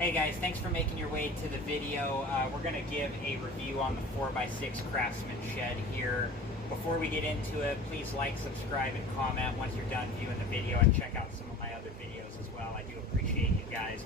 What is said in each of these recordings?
Hey guys, thanks for making your way to the video. We're going to give a review on the 4x6 Craftsman shed here. Before we get into it, please like, subscribe, and comment once you're done viewing the video, and check out some of my other videos as well. I do appreciate you guys.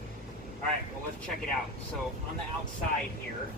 Alright, well let's check it out. So on the outside here,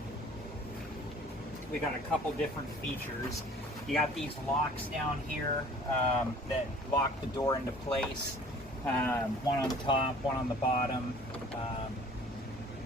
we got a couple different features. You got these locks down here that lock the door into place. One on the top, one on the bottom.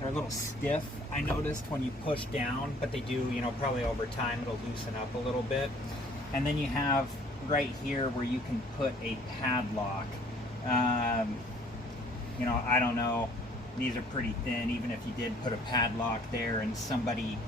They're a little stiff, I noticed, when you push down, but they do, probably over time it'll loosen up a little bit. And then you have right here where you can put a padlock. I don't know, these are pretty thin. Even if you did put a padlock there and somebody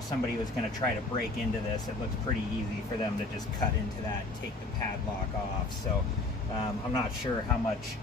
somebody was going to try to break into this, it looks pretty easy for them to just cut into that and take the padlock off. So I'm not sure how much,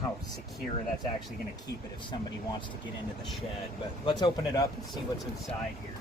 how secure that's actually going to keep it if somebody wants to get into the shed. But let's open it up and see what's inside here.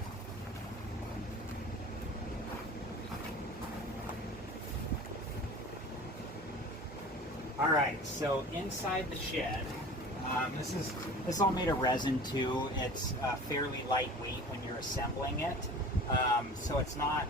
All right, so inside the shed, this is all made of resin too. It's fairly lightweight when you're assembling it, so it's not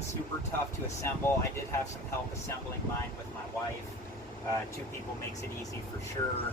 super tough to assemble. I did have some help assembling mine with my wife. Two people makes it easy for sure,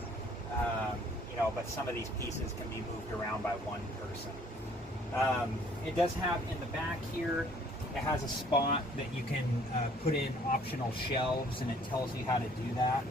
but some of these pieces can be moved around by one person. It does have in the back here, it has a spot that you can put in optional shelves, and it tells you how to do that.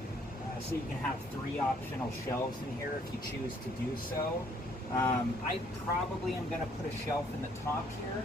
So you can have 3 optional shelves in here if you choose to do so. I probably am going to put a shelf in the top here,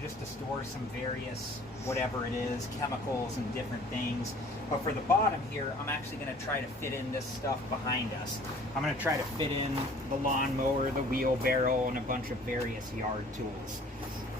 just to store some various, whatever it is, chemicals and different things. But for the bottom here, I'm actually going to try to fit in this stuff behind us. I'm going to try to fit in the lawnmower, the wheelbarrow, and a bunch of various yard tools.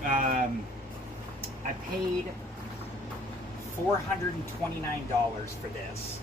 I paid $429 for this.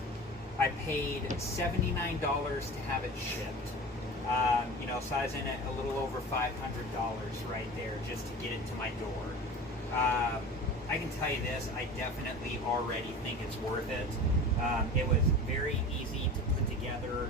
I paid $79 to have it shipped. So I was in it a little over $500 right there just to get it to my door. I can tell you this, I definitely already think it's worth it. It was very easy to put together.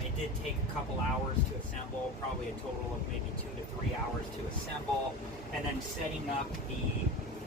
It did take a couple hours to assemble, probably a total of maybe 2 to 3 hours to assemble. And then setting up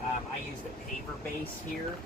I used a paver base here,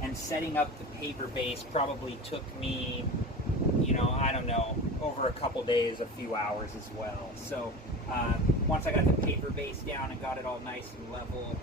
and setting up the paver base probably took me, I don't know, over a couple days, a few hours as well. So once I got the paver base down and got it all nice and level,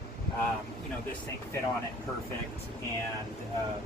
this thing fit on it perfect and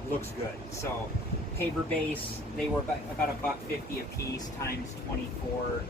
looks good. So paver base, they were about $1.50 a piece times 24.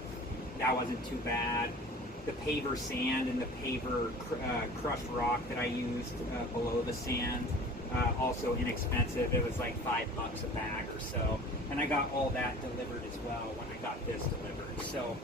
That wasn't too bad. The paver sand and the paver crushed rock that I used below the sand, also inexpensive. It was like $5 a bag or so, and I got all that delivered as well when I got this delivered. So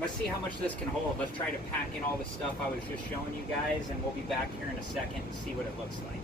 let's see how much this can hold. Let's try to pack in all the stuff I was just showing you guys, and we'll be back here in a second and see what it looks like.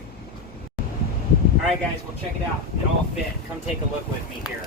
All right guys, well check it out. It all fit. Come take a look with me here.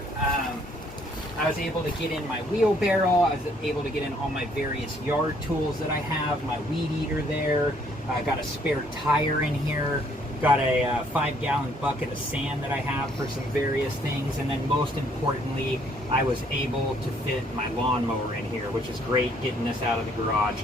I was able to get in my wheelbarrow. I was able to get in all my various yard tools that I have, my weed eater there. I got a spare tire in here. Got a 5-gallon bucket of sand that I have for some various things. And then most importantly, I was able to fit my lawnmower in here, which is great getting this out of the garage.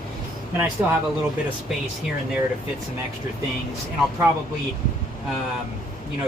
And I still have a little bit of space here and there to fit some extra things. And I'll probably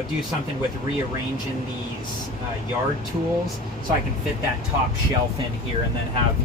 do something with rearranging these yard tools so I can fit that top shelf in here and then have,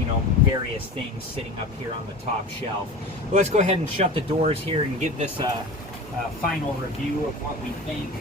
various things sitting up here on the top shelf. But let's go ahead and shut the doors here and give this a final review of what we think.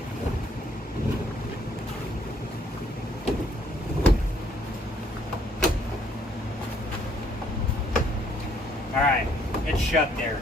All right, it's shut there.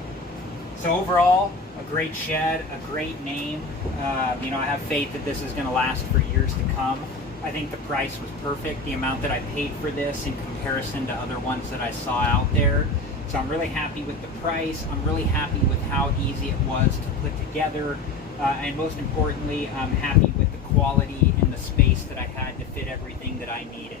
So overall, a great shed, a great name. I have faith that this is going to last for years to come. I think the price was perfect, the amount that I paid for this in comparison to other ones that I saw out there. So I'm really happy with the price. I'm really happy with how easy it was to put together. And most importantly, I'm happy with the quality and the space that I had to fit everything that I needed.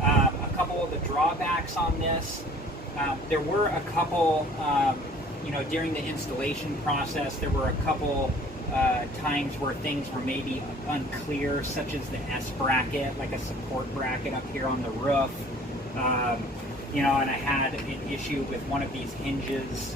A couple of the drawbacks on this, there were a couple, during the installation process, there were a couple times where things were maybe unclear, such as the S bracket, like a support bracket up here on the roof. You know, and I had an issue with one of these hinges,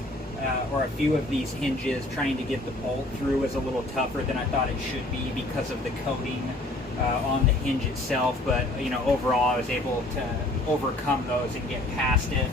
or a few of these hinges. Trying to get the bolt through was a little tougher than I thought it should be because of the coating on the hinge itself. But you know, overall, I was able to overcome those and get past it.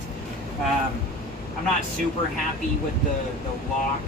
I'm not super happy with the lock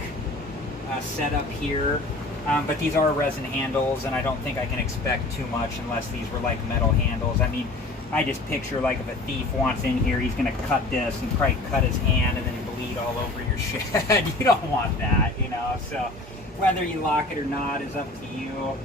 setup here, but these are resin handles, and I don't think I can expect too much unless these were like metal handles. I mean, I just picture like if a thief wants in here, he's going to cut this and probably cut his hand and then bleed all over your shed. You don't want that, you know. So whether you lock it or not is up to you.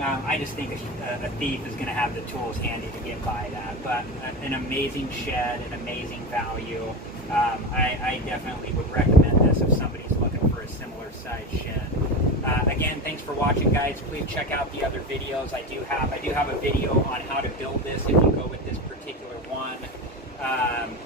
I just think a thief is going to have the tools handy to get by that. But an amazing shed, an amazing value. I definitely would recommend this if somebody's looking for a similar size shed. Again, thanks for watching, guys. Please check out the other videos I do have. I do have a video on how to build this if you go with this particular one.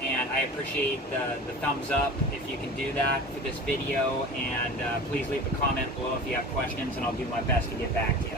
And I appreciate the thumbs up if you can do that for this video. And please leave a comment below if you have questions, and I'll do my best to get back to you.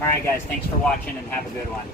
All right, guys, thanks for watching, and have a good one.